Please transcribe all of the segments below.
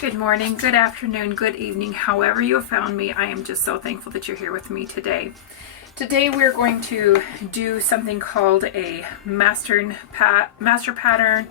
Good morning, good afternoon, good evening, however you have found me. I am just so thankful that you're here with me today. Today we're going to do something called a master pattern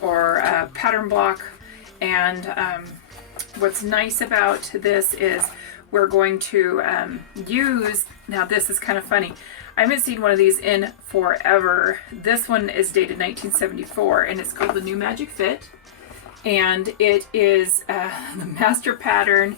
or a pattern block. And what's nice about this is we're going to use, now this is kind of funny, I haven't seen one of these in forever. This one is dated 1974 and it's called the New Magic Fit. And it is the master pattern,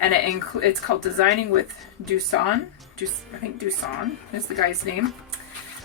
and it's called Designing with Duson. I think Duson is the guy's name.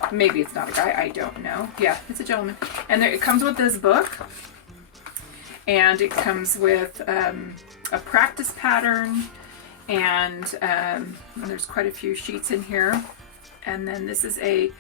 Maybe it's not a guy, I don't know. Yeah, it's a gentleman. And it comes with this book, and it comes with a practice pattern, and there's quite a few sheets in here. And then this is a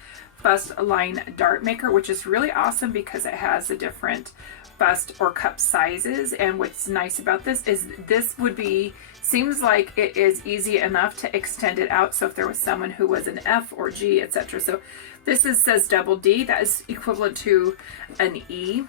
bust line dart maker, which is really awesome because it has the different bust or cup sizes. And what's nice about this is this would be, seems like it is easy enough to extend it out. So if there was someone who was an F or G, etc. So this says double D, that is equivalent to an E.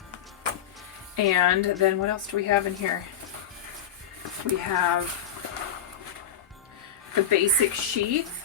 And then what else do we have in here? We have the basic sheath.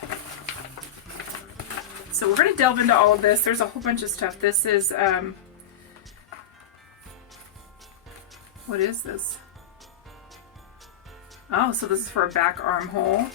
So we're going to delve into all of this. There's a whole bunch of stuff. This is, what is this? Oh, so this is for a back armhole.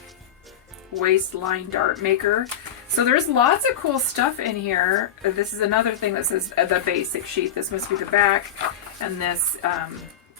Waistline dart maker. So there's lots of cool stuff in here. This is another thing that says the basic sheath. This must be the back. And this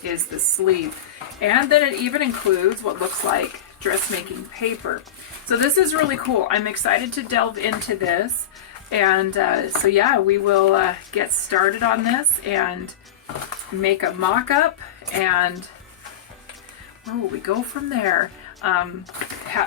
is the sleeve. And then it even includes what looks like dressmaking paper. So this is really cool. I'm excited to delve into this. And so yeah, we will get started on this and make a mock-up, and where will we go from there?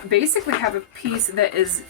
Basically have a piece that is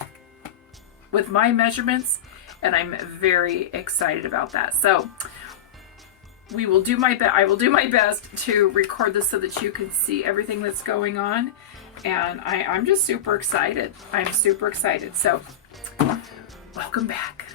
with my measurements, and I'm very excited about that. So we will do I will do my best to record this so that you can see everything that's going on, and I'm just super excited. I'm super excited. So welcome back.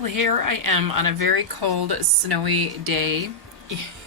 Well, here I am on a very cold, snowy day.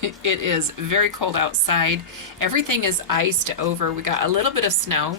It is very cold outside. Everything is iced over. We got a little bit of snow,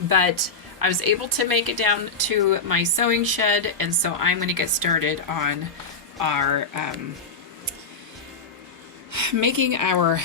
but I was able to make it down to my sewing shed, and so I'm going to get started on our making our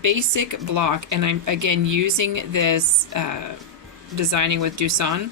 basic block. And I'm again using this Designing with Duson.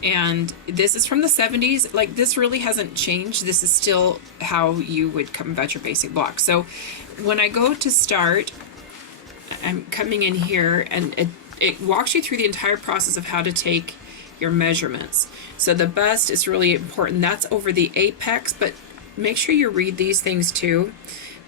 And this is from the 70s. Like, this really hasn't changed. This is still how you would come about your basic block. So when I go to start, I'm coming in here, and it walks you through the entire process of how to take your measurements. So the bust is really important. That's over the apex, but make sure you read these things too,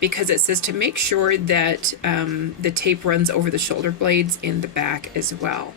because it says to make sure that the tape runs over the shoulder blades in the back as well.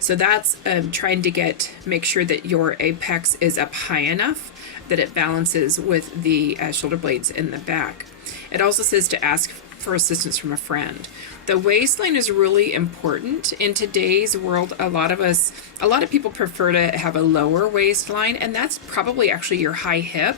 So that's trying to make sure that your apex is up high enough that it balances with the shoulder blades in the back. It also says to ask for assistance from a friend. The waistline is really important. In today's world, a lot of people prefer to have a lower waistline, and that's probably actually your high hip.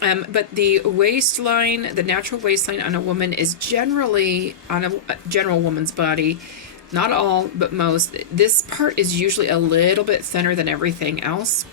But the waistline, the natural waistline on a woman is generally, on a general woman's body, not all, but most, this part is usually a little bit thinner than everything else.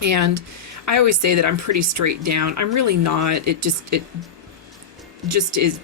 And I always say that I'm pretty straight down. I'm really not. It just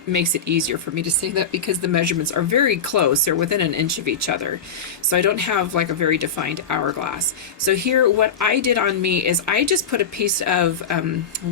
makes it easier for me to say that because the measurements are very close. They're within an inch of each other. So I don't have like a very defined hourglass. So here, what I did on me is I just put a piece of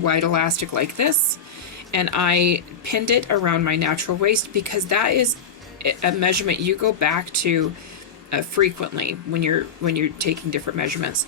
white elastic like this, and I pinned it around my natural waist, because that is a measurement you go back to frequently when you're taking different measurements.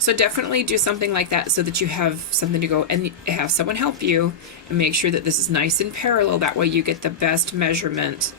So definitely do something like that so that you have something to go and have someone help you and make sure that this is nice and parallel. That way you get the best measurement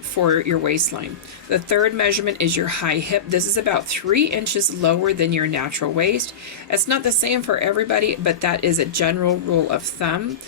for your waistline. The third measurement is your high hip. This is about 3 inches lower than your natural waist. It's not the same for everybody, but that is a general rule of thumb.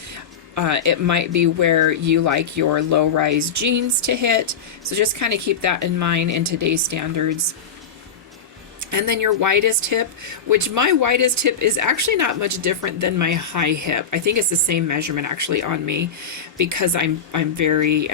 It might be where you like your low-rise jeans to hit. So just kind of keep that in mind in today's standards. And then your widest hip, which my widest hip is actually not much different than my high hip. I think it's the same measurement actually on me, because I'm very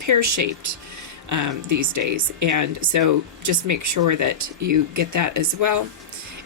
pear-shaped these days. And so just make sure that you get that as well.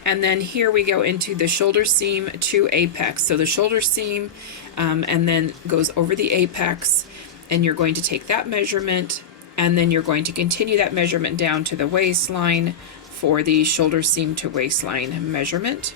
And then here we go into the shoulder seam to apex. So the shoulder seam and then goes over the apex, and you're going to take that measurement, and then you're going to continue that measurement down to the waistline for the shoulder seam to waistline measurement.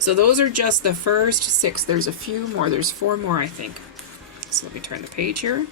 So those are just the first 6. There's a few more. There's 4 more, I think. So let me turn the page here.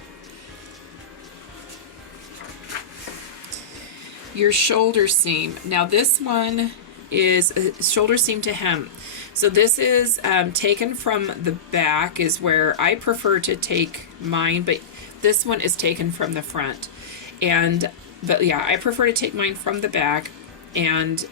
Your shoulder seam. Now this one is a shoulder seam to hem. So this is taken from the back, is where I prefer to take mine, but this one is taken from the front. But yeah, I prefer to take mine from the back, and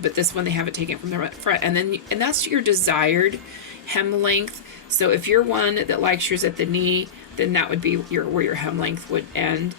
but this one they have it taken from the front, and that's your desired hem length. So if you're one that likes yours at the knee, then that would be where your hem length would end.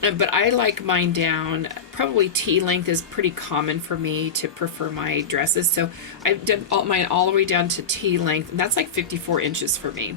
But I like mine down, probably T length is pretty common for me to prefer my dresses. So I did mine all the way down to T length, and that's like 54 inches for me.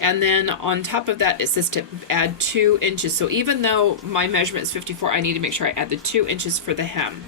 And then on top of that, it says to add 2 inches. So even though my measurement is 54, I need to make sure I add the 2 inches for the hem.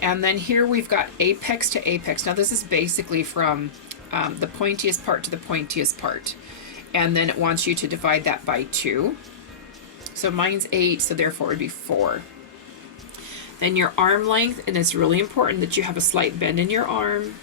And then here we've got apex to apex. Now this is basically from the pointiest part to the pointiest part. And then it wants you to divide that by 2. So mine's 8, so therefore it would be 4. Then your arm length, and it's really important that you have a slight bend in your arm.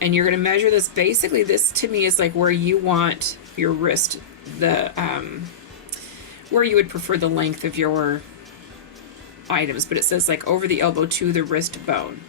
And you're going to measure this. Basically, this to me is like where you want your wrist, where you would prefer the length of your items. But it says like over the elbow to the wrist bone.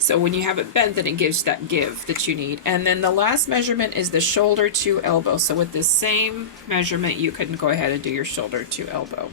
So when you have it bent, then it gives that give that you need. And then the last measurement is the shoulder to elbow. So with the same measurement, you can go ahead and do your shoulder to elbow.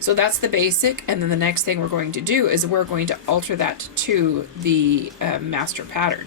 So that's the basic. And then the next thing we're going to do is we're going to alter that to the master pattern.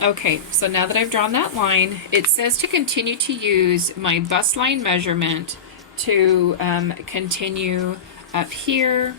Okay, so now that I've drawn that line, it says to continue to use my bust line measurement to continue up here,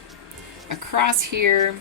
across here,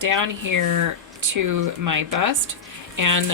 down here to my bust. And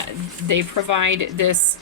they provide this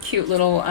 cute little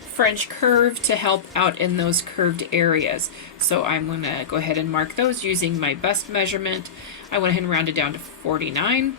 French curve to help out in those curved areas. So I'm going to go ahead and mark those using my bust measurement. I went ahead and rounded down to 49,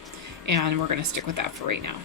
and we're going to stick with that for right now.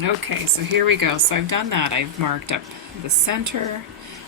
Okay, so here we go. So I've done that. I've marked up the center.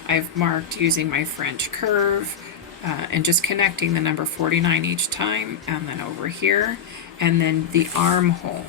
I've marked using my French curve and just connecting the number 49 each time, and then over here, and then the armhole,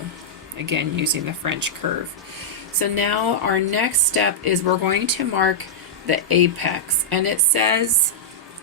again using the French curve. So now our next step is we're going to mark the apex, and it says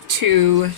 to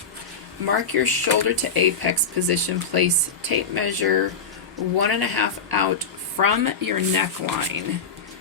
mark your shoulder to apex position, place tape measure 1.5 out from your neckline.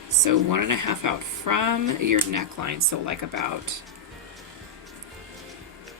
So 1.5 out from your neckline, so like about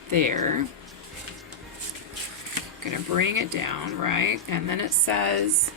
there. Gonna bring it down, right? And then it says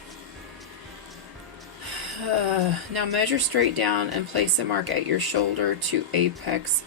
now measure straight down and place a mark at your shoulder to apex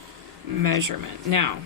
measurement. Now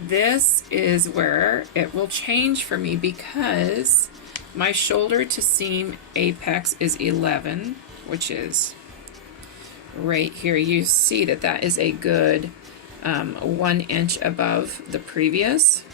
this is where it will change for me, because my shoulder to seam apex is 11, which is right here. You see that that is a good 1 inch above the previous.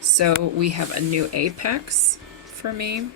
So we have a new apex for me.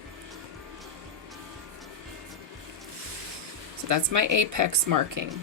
So that's my apex marking.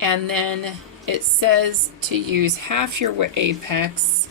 And then it says to use half your apex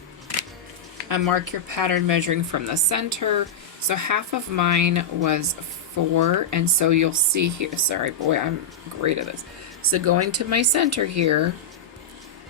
and mark your pattern measuring from the center. So half of mine was 4, and so you'll see here, sorry boy, I'm great at this. So going to my center here,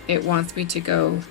it wants me to go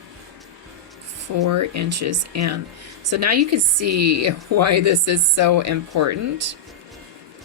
4 inches in. So now you can see why this is so important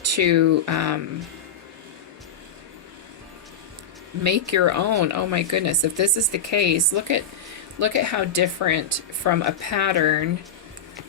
to make your own. Oh my goodness, if this is the case, look at how different from a pattern,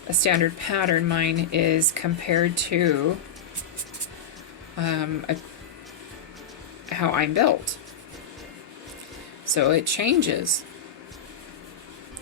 a standard pattern, mine is compared to how I'm built. So it changes.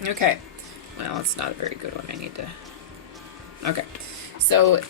Okay, well, it's not a very good one. I need to, okay. So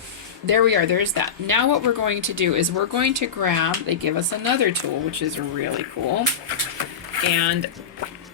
there we are, there's that. Now what we're going to do is we're going to grab, they give us another tool, which is really cool. And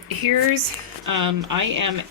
here's, I am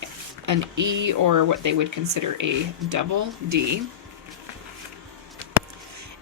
an E, or what they would consider a double D.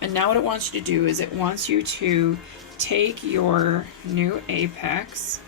And now what it wants you to do is it wants you to take your new apex,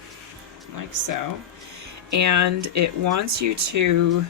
like so, and it wants you to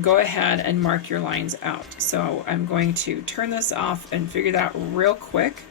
go ahead and mark your lines out. So I'm going to turn this off and figure that real quick,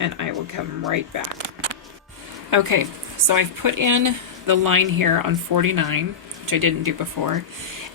and I will come right back. Okay, so I've put in the line here on 49, which I didn't do before,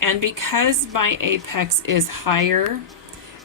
and because my apex is higher,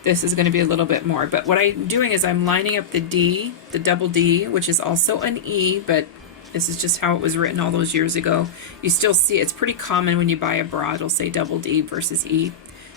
this is going to be a little bit more. But what I'm doing is I'm lining up the D, the double D, which is also an E, but this is just how it was written all those years ago. You still see it. It's pretty common when you buy a bra, it'll say double D versus E.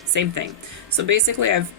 Same thing. So basically I've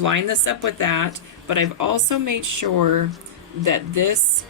lined this up with that, but I've also made sure that this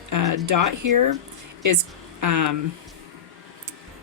dot here is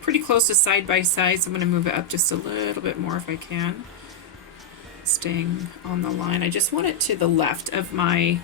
pretty close to side by side. So I'm going to move it up just a little bit more if I can. Staying on the line. I just want it to the left of my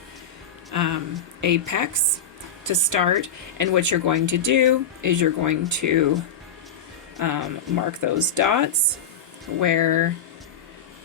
apex to start, and what you're going to do is you're going to mark those dots where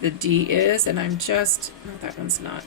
the D is, and I'm just, oh, that one's not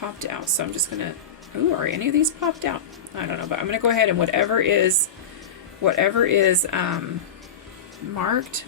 popped out, so I'm just gonna, ooh, are any of these popped out? I don't know, but I'm gonna go ahead and whatever is marked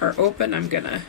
or open, I'm gonna,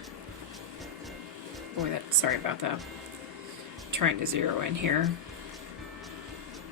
boy, that, sorry about that, trying to zero in here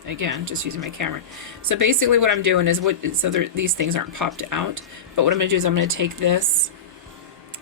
again, just using my camera. So basically what I'm doing is these things aren't popped out, but what I'm gonna do is I'm gonna take this,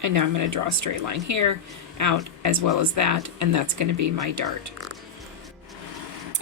and now I'm gonna draw a straight line here out as well as that, and that's gonna be my dart.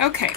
Okay,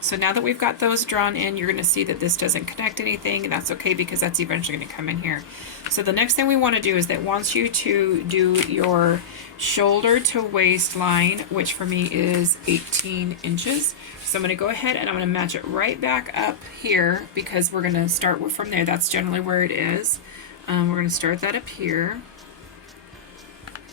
so now that we've got those drawn in, you're gonna see that this doesn't connect anything, and that's okay because that's eventually gonna come in here. So the next thing we wanna do is that wants you to do your shoulder to waist line, which for me is 18 inches. So I'm gonna go ahead and I'm gonna match it right back up here because we're gonna start from there. That's generally where it is. We're gonna start that up here.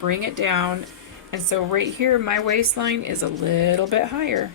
Bring it down. And so right here, my waistline is a little bit higher.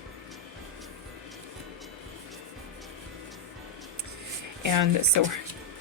And so,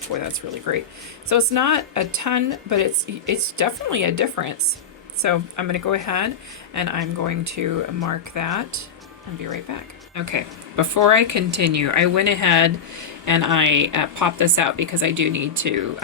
boy, that's really great. So it's not a ton, but it's definitely a difference. So I'm going to go ahead and I'm going to mark that and be right back. Okay, before I continue, I went ahead and I popped this out because I do need to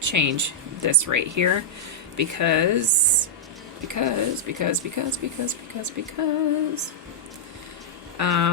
change this right here because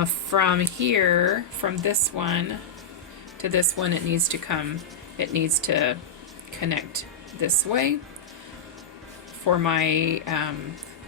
from here, from this one to this one, it needs to connect this way for my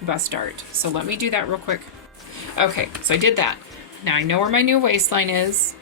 bust dart. So let me do that real quick. Okay, so I did that. Now I know where my new waistline is.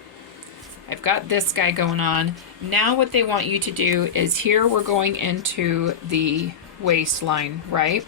I've got this guy going on. Now what they want you to do is here we're going into the waistline, right?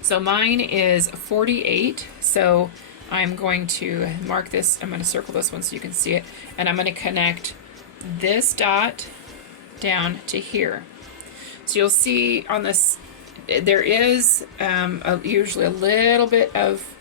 So mine is 48, so I'm going to mark this, I'm going to circle this one so you can see it, and I'm going to connect this dot down to here. So you'll see on this, there is usually a little bit of,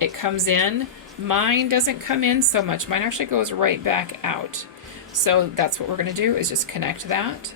it comes in. Mine doesn't come in so much. Mine actually goes right back out. So that's what we're going to do, is just connect that.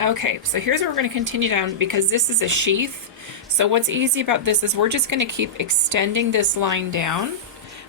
Okay, so here's where we're going to continue down because this is a sheath. So what's easy about this is we're just going to keep extending this line down,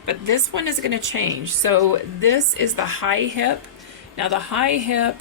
but this one is going to change. So this is the high hip. Now the high hip,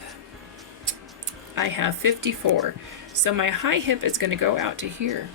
I have 54. So my high hip is going to go out to here.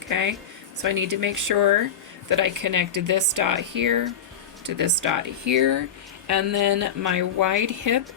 Okay, so I need to make sure that I connected this dot here to this dot here, and then my wide hip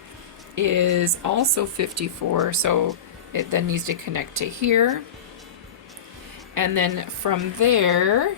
is also 54, so it then needs to connect to here, and then from there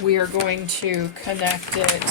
we are going to connect it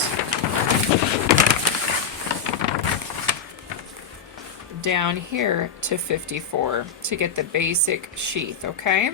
down here to 54 to get the basic sheath. Okay,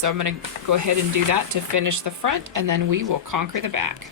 So I'm going to go ahead and do that to finish the front, and then we will conquer the back.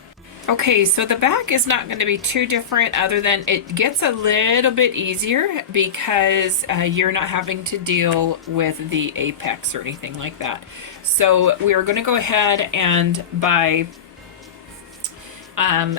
Okay, so the back is not going to be too different, other than it gets a little bit easier because you're not having to deal with the apex or anything like that. So we are going to go ahead and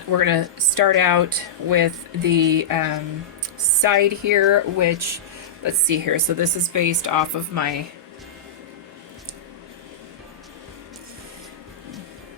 we're going to start out with the side here, which, let's see here. So this is based off of my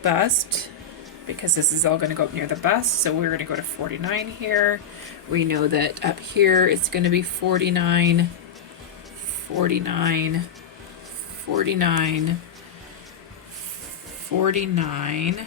bust, because this is all going to go up near the bust. So we're going to go to 49 here. We know that up here it's going to be 49, 49, 49, 49,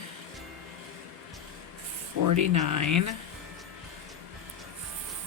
49,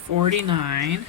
49,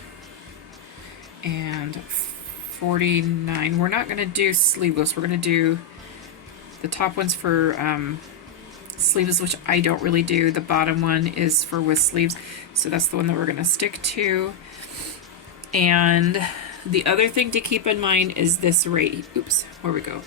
and 49. We're not going to do sleeveless. We're going to do the top one's for sleeves, which I don't really do. The bottom one is for with sleeves, so that's the one that we're going to stick to. And the other thing to keep in mind is this right, oops, where we go,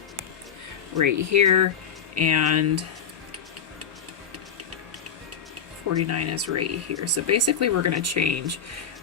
right here, and 49 is right here. So basically we're going to change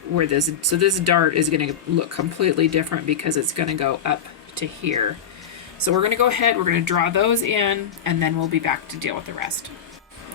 where this, so this dart is going to look completely different because it's going to go up to here. So we're going to go ahead, we're going to draw those in, and then we'll be back to deal with the rest.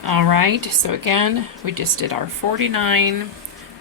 All right, so again, we just did our 49.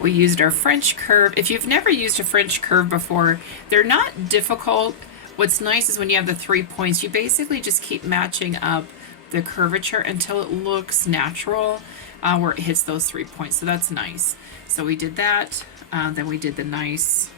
We used our French curve. If you've never used a French curve before, they're not difficult. What's nice is when you have the 3 points, you basically just keep matching up the curvature until it looks natural, where it hits those 3 points. So that's nice. So we did that. Then we did the nice,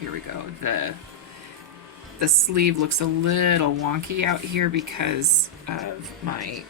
here we go, the sleeve looks a little wonky out here because of my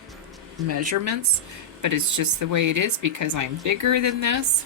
measurements, but it's just the way it is because I'm bigger than this.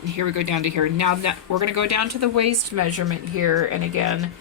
And here we go down to here. Now that we're going to go down to the waist measurement here, and again,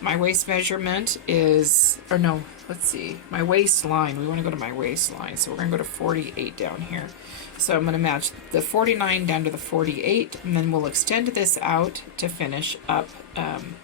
my waist measurement is, or no, let's see, my waistline. We want to go to my waistline, so we're going to go to 48 down here. So I'm going to match the 49 down to the 48, and then we'll extend this out to finish up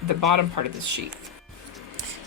the bottom part of this sheath.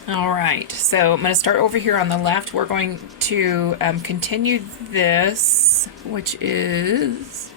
All right, so I'm going to start over here on the left. We're going to continue this, which is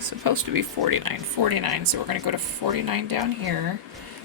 supposed to be 49, so we're going to go to 49 down here.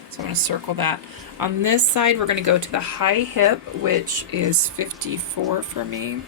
So I'm going to circle that. On this side, we're going to go to the high hip, which is 54 for me.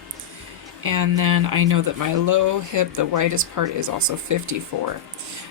And then I know that my low hip, the widest part, is also 54.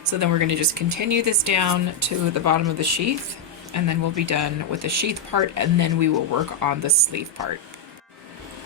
So then we're going to just continue this down to the bottom of the sheath, and then we'll be done with the sheath part, and then we will work on the sleeve part.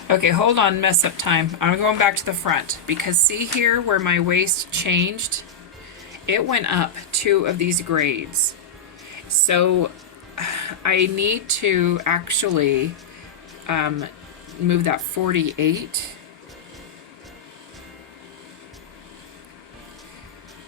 Okay, hold on, mess up time. I'm going back to the front, because see here where my waist changed? It went up 2 of these grades. So I need to actually move that 48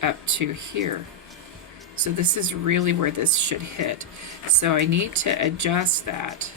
up to here. So this is really where this should hit. So I need to adjust that.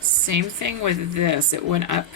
Same thing with this. It went up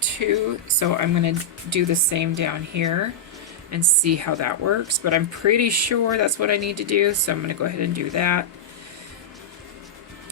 2, so I'm going to do the same down here and see how that works. But I'm pretty sure that's what I need to do, so I'm going to go ahead and do that.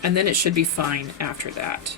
And then it should be fine after that.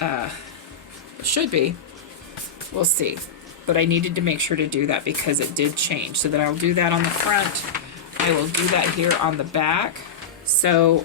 It should be. We'll see. But I needed to make sure to do that because it did change. So that I'll do that on the front. I will do that here on the back. So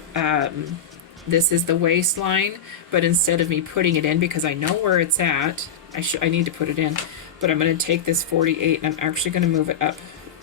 this is the waistline, but instead of me putting it in, because I know where it's at, I need to put it in, but I'm going to take this 48 and I'm actually going to move it up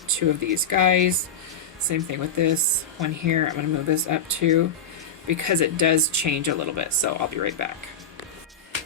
2 of these guys. Same thing with this one here. I'm going to move this up 2 because it does change a little bit. So I'll be right back.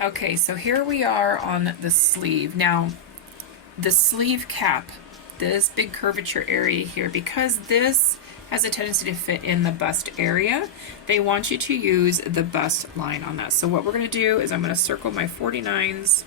Okay, so here we are on the sleeve. Now, the sleeve cap, this big curvature area here, because this has a tendency to fit in the bust area, they want you to use the bust line on that. So what we're going to do is I'm going to circle my 49s.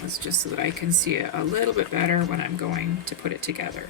That's just so that I can see it a little bit better when I'm going to put it together.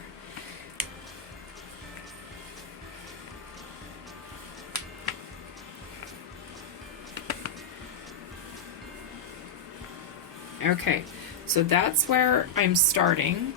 Okay, so that's where I'm starting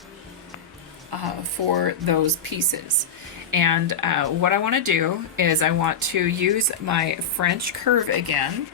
for those pieces. And what I want to do is I want to use my French curve again.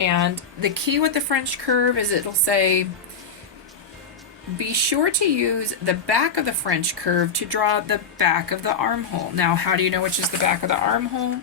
And the key with the French curve is it'll say, be sure to use the back of the French curve to draw the back of the armhole. Now, how do you know which is the back of the armhole?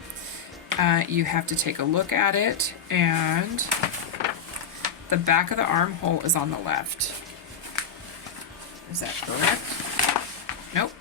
You have to take a look at it, and the back of the armhole is on the left. Is that correct? Nope.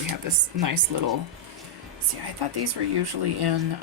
We have this nice little, see, I thought these were usually in,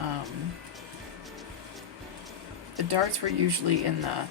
the darts were usually in the,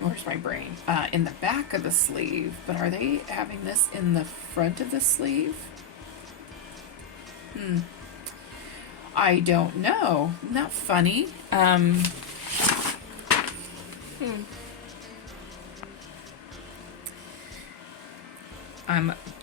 where's my brain? In the back of the sleeve, but are they having this in the front of the sleeve? I don't know. Isn't that funny? I'm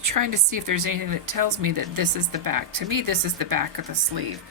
trying to see if there's anything that tells me that this is the back. To me, this is the back of the sleeve,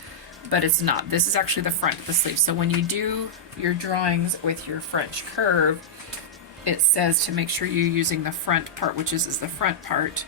but it's not. This is actually the front of the sleeve. So when you do your drawings with your French curve, it says to make sure you're using the front part, which is the front part,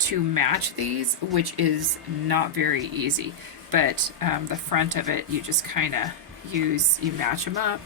to match these, which is not very easy. But the front of it, you just kind of you match them up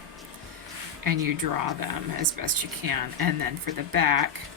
and you draw them as best you can. And then for the back,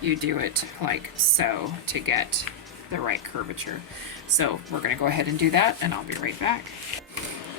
you do it like so to get the right curvature. So we're going to go ahead and do that, and I'll be right back.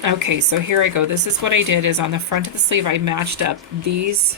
Okay, so here I go. This is what I did, is on the front of the sleeve, I matched up these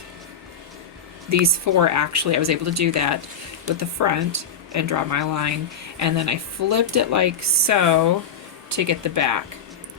four. Actually, I was able to do that with the front and draw my line, and then I flipped it like so to get the back.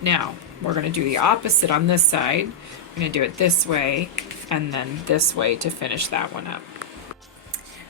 Now we're going to do the opposite on this side. I'm going to do it this way and then this way to finish that one up.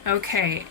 Okay.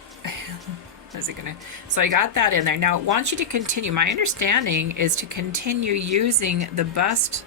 Is it gonna? So I got that in there. Now I want you to continue. My understanding is to continue using the bust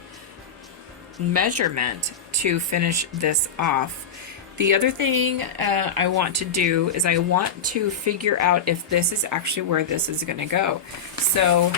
measurement to finish this off. The other thing I want to do is I want to figure out if this is actually where this is going to go. So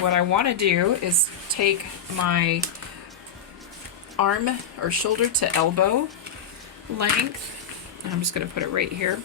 what I want to do is take my arm or shoulder to elbow length, and I'm just going to put it right here.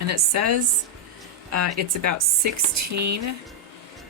And it says it's about 16.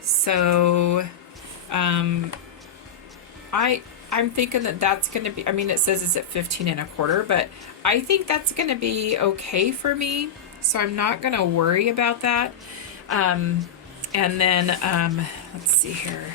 So I'm thinking that that's going to be, I mean, it says it's at 15 1/4, but I think that's going to be okay for me. So I'm not going to worry about that. And then, let's see here.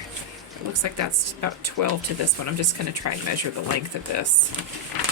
It looks like that's about 12 to this one. I'm just going to try and measure the length of this.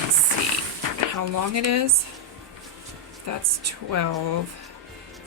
Let's see how long it is. That's 12.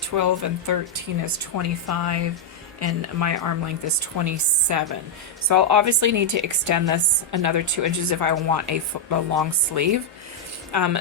12 and 13 is 25. And my arm length is 27. So I'll obviously need to extend this another 2 inches if I want a long sleeve.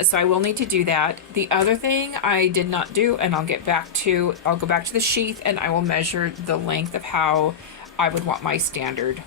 So I will need to do that. The other thing I did not do, and I'll go back to the sheath and I will measure the length of how I would want my standard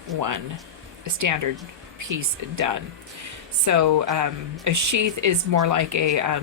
piece done. So a sheath is more like a,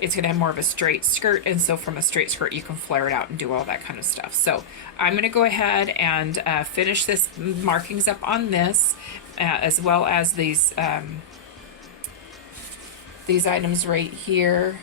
it's going to have more of a straight skirt, and so from a straight skirt you can flare it out and do all that kind of stuff. So I'm going to go ahead and finish this markings up on this, as well as these items right here.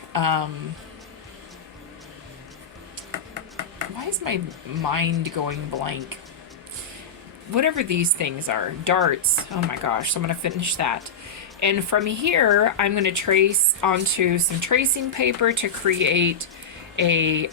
Why is my mind going blank? Whatever these things are, darts. Oh my gosh, so I'm going to finish that. And from here, I'm going to trace onto some tracing paper to create a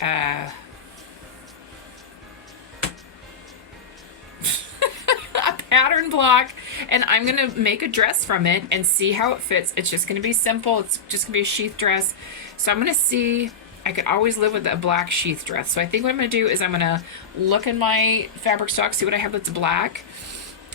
a pattern block, and I'm going to make a dress from it and see how it fits. It's just going to be simple. It's just going to be a sheath dress. So I'm going to see, I could always live with a black sheath dress. So I think what I'm going to do is I'm going to look in my fabric stock, see what I have that's black,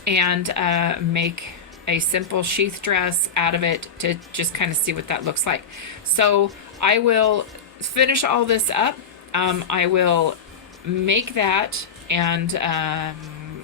and make a simple sheath dress out of it to just kind of see what that looks like. So I will finish all this up. I will make that, and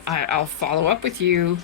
I'll follow up with you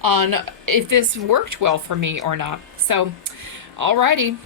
on if this worked well for me or not. So, alrighty.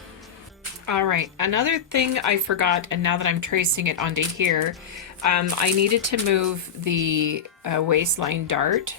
All right, another thing I forgot, and now that I'm tracing it onto here, I needed to move the waistline dart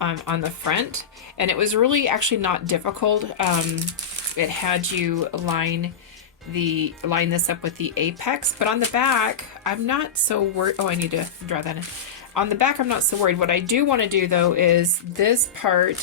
on the front, and it was really actually not difficult. It had you line line this up with the apex, but on the back, I'm not so worried. Oh, I need to draw that in. On the back, I'm not so worried. What I do want to do though is this part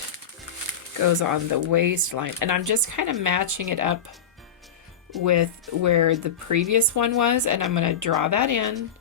goes on the waistline, and I'm just kind of matching it up with where the previous one was, and I'm going to draw that in,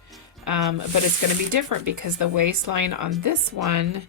but it's going to be different because the waistline on this one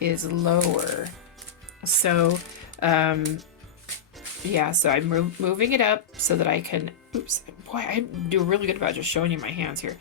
is lower. So yeah, so I'm moving it up so that I can, oops, boy, I do really good about just showing you my hands here.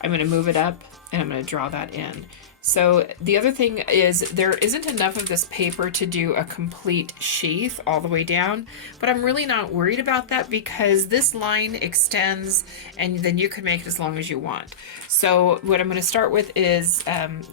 I'm going to move it up and I'm going to draw that in. So the other thing is there isn't enough of this paper to do a complete sheath all the way down, but I'm really not worried about that because this line extends and then you can make it as long as you want. So what I'm going to start with is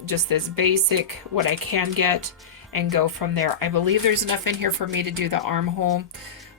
just this basic, what I can get, and go from there. I believe there's enough in here for me to do the armhole,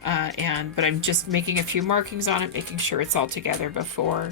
but I'm just making a few markings on it, making sure it's all together before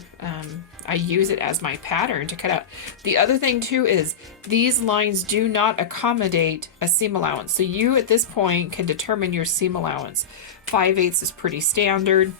I use it as my pattern to cut out. The other thing too is these lines do not accommodate a seam allowance. So you at this point can determine your seam allowance. 5/8 is pretty standard,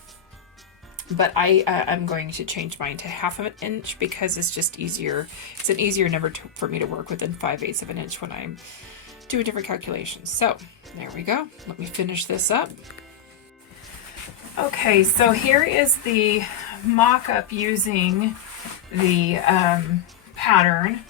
but I'm going to change mine to 1/2 inch because it's just easier. It's an easier number for me to work with than 5/8 of an inch when I'm doing different calculations. So there we go. Let me finish this up. Okay, so here is the mock-up using the pattern.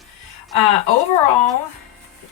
Overall,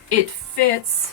it fits.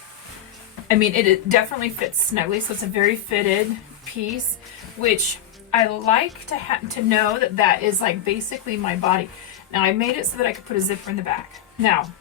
I mean, it definitely fits snugly, so it's a very fitted piece, which I like to know that that is like basically my body. Now, I made it so that I could put a zipper in the back. Now,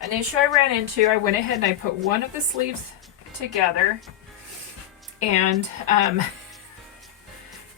an issue I ran into, I went ahead and I put one of the sleeves together and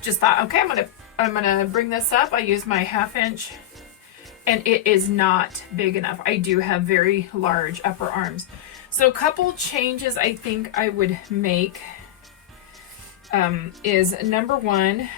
just thought, okay, I'm gonna bring this up. I used my 1/2 inch and it is not big enough. I do have very large upper arms. So a couple changes I think I would make is number one,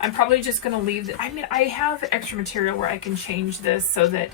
I'm probably just gonna leave I mean, I have extra material where I can change this so that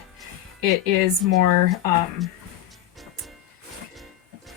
it is more,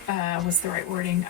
what's the right wording?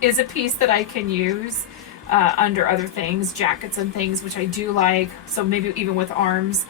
Is a piece that I can use under other things, jackets and things, which I do like. So maybe even with arms.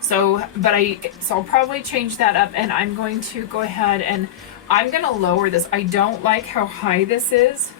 So I'll probably change that up, and I'm going to go ahead and I'm going to lower this. I don't like how high this is.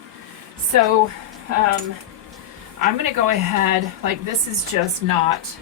So I'm going to go ahead, like this is just not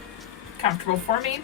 comfortable for me.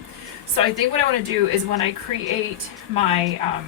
So I think what I want to do is when I create my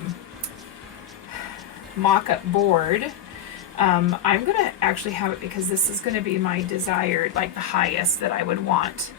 mock-up board, I'm going to actually have it because this is going to be my desired, like the highest that I would want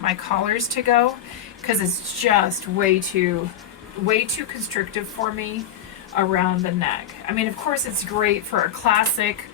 my collars to go, because it's just way too constrictive for me around the neck. I mean, of course it's great for a classic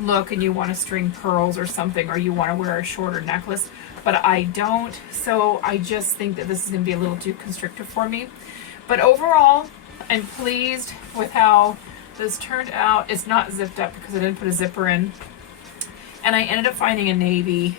look and you want to string pearls or something, or you want to wear a shorter necklace, but I don't. So I just think that this is going to be a little too constrictive for me. But overall, I'm pleased with how this turned out. It's not zipped up because I didn't put a zipper in. And I ended up finding a navy.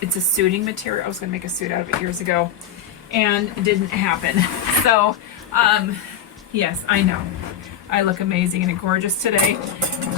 It's a suiting material. I was going to make a suit out of it years ago, and it didn't happen. So, yes, I know. I look amazing and gorgeous today,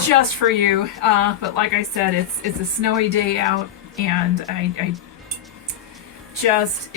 just for you. But like I said, it's a snowy day out, and I just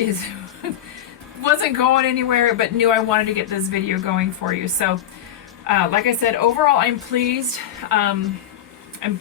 wasn't going anywhere, but knew I wanted to get this video going for you. So, like I said, overall, I'm pleased. I'm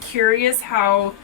curious how,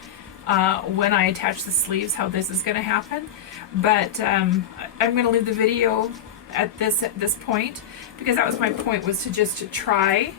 when I attach the sleeves, how this is going to happen. But I'm going to leave the video at this point, because that was my point, was to try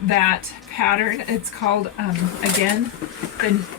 that pattern. It's called again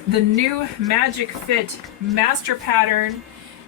the new Magic Fit Master Pattern,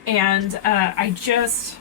and I just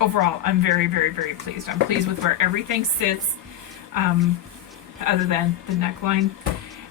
overall I'm very, very, very pleased. I'm pleased with where everything sits, other than the neckline,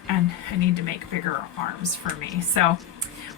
and I need to make bigger arms for me. So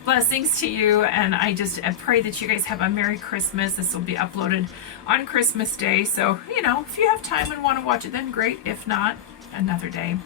blessings to you, and I pray that you guys have a Merry Christmas. This will be uploaded on Christmas Day, so you know, if you have time and want to watch it, then great. If not, another day.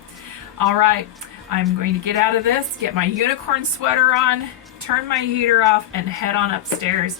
All right, I'm going to get out of this, get my unicorn sweater on, turn my heater off, and head on upstairs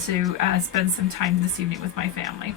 to spend some time this evening with my family.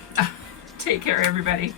Take care, everybody.